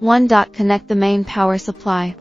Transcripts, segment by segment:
1. Connect the main power supply.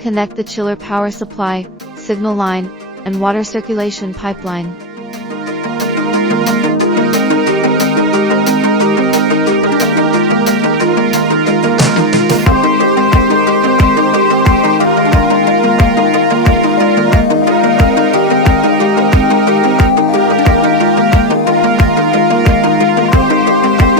Connect the chiller power supply, signal line, and water circulation pipeline.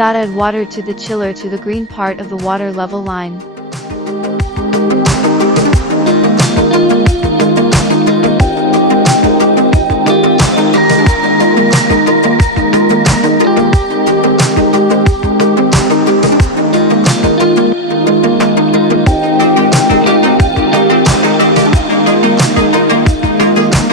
Add water to the chiller to the green part of the water level line.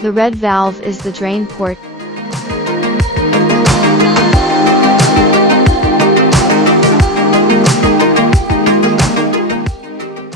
The red valve is the drain port.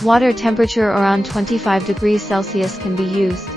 Water temperature around 25 degrees Celsius can be used.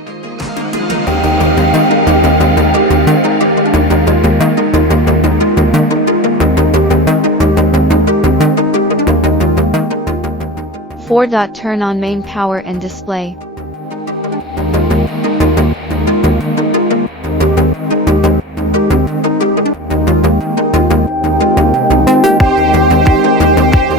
Turn on main power and display.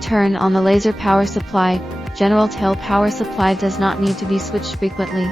Turn on the laser power supply. General tail power supply does not need to be switched frequently.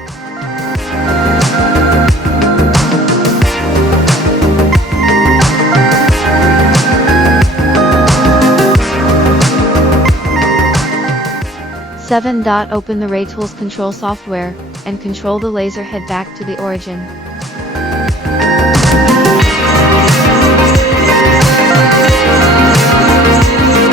Open the raytool's control software, and control the laser head back to the origin.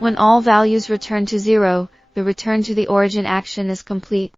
When all values return to 0, the return to the origin action is complete.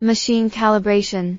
Machine calibration.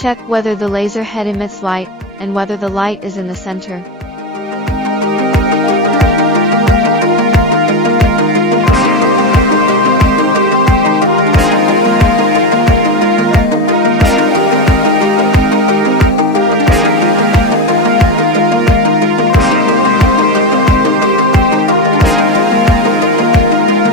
Check whether the laser head emits light, and whether the light is in the center.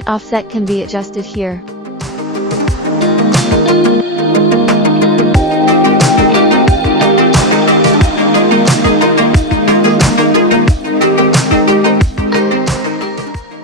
light offset can be adjusted here.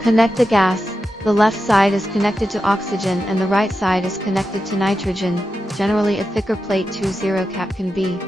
Connect the gas. The left side is connected to oxygen and the right side is connected to nitrogen. Generally a thicker plate 2.0 cap can be.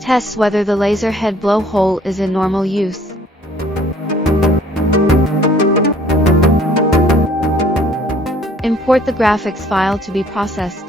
Tests whether the laser head blowhole is in normal use. Import the graphics file to be processed.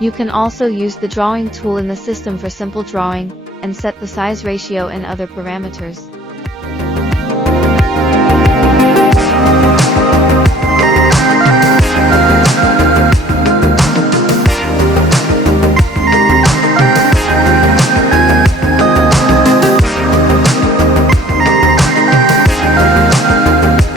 You can also use the drawing tool in the system for simple drawing, and set the size ratio and other parameters.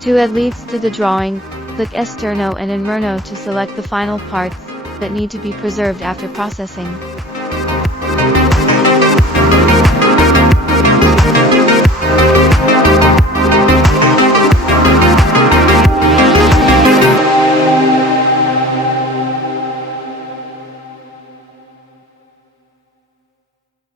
To add leads to the drawing, click Esterno and Inverno to select the final parts that need to be preserved after processing.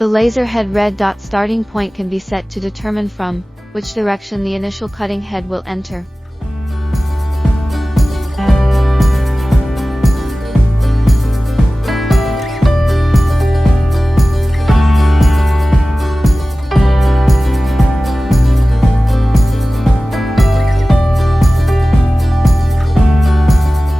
The laser head red dot starting point can be set to determine from which direction the initial cutting head will enter.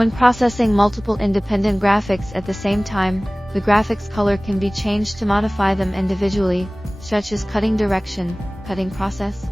When processing multiple independent graphics at the same time, the graphics color can be changed to modify them individually, such as cutting direction, cutting process.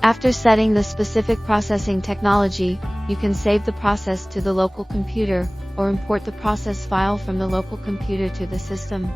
After setting the specific processing technology, you can save the process to the local computer, or import the process file from the local computer to the system.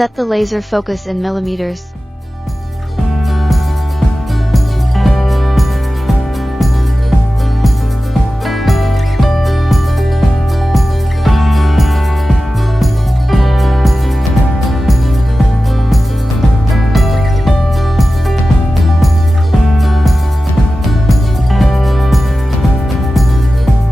Set the laser focus in millimeters.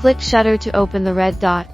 Click shutter to open the red dot.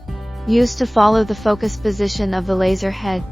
Use to follow the focus position of the laser head.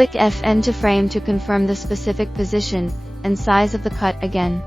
Click Fn to frame to confirm the specific position and size of the cut again.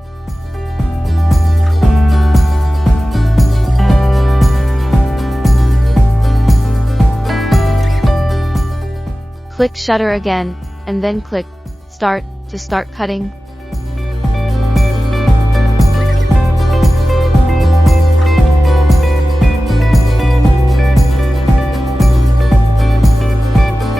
Click shutter again, and then click Start to start cutting.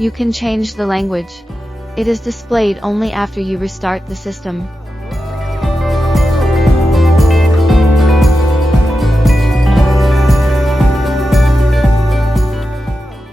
You can change the language. It is displayed only after you restart the system.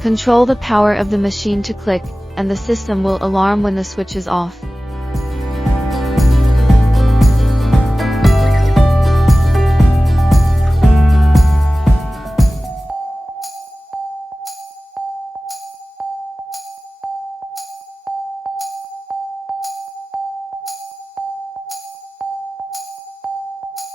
Control the power of the machine to click, and the system will alarm when the switch is off.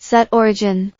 Set origin.